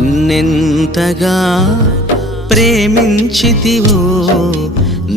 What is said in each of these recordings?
నన్నెంతగా ప్రేమించితివో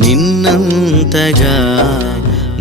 నిన్నంతగా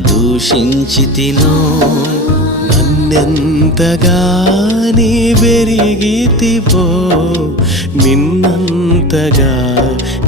దూషించితినో నన్నెంతగా నీ పెరిగితివో నిన్నంతగా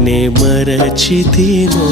నే మరచితినో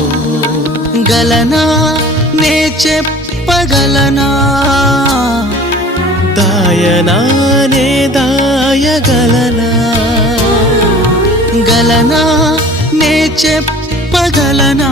గలనా నే చెప్పగలనా దాయనా నే దాయగలనా గలనా నే చెప్పగలనా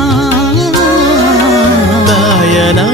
దాయనా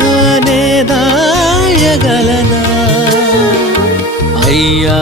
నే దాయగలనా అయ్యా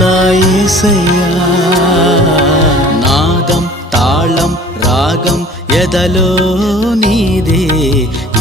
నా యేసయ్యా నాదం తాళం రాగం ఎదలో నీదే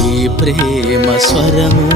ఈ ప్రేమ స్వరము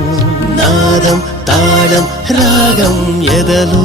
నాదం తాళం రాగం ఎదలో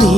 నీ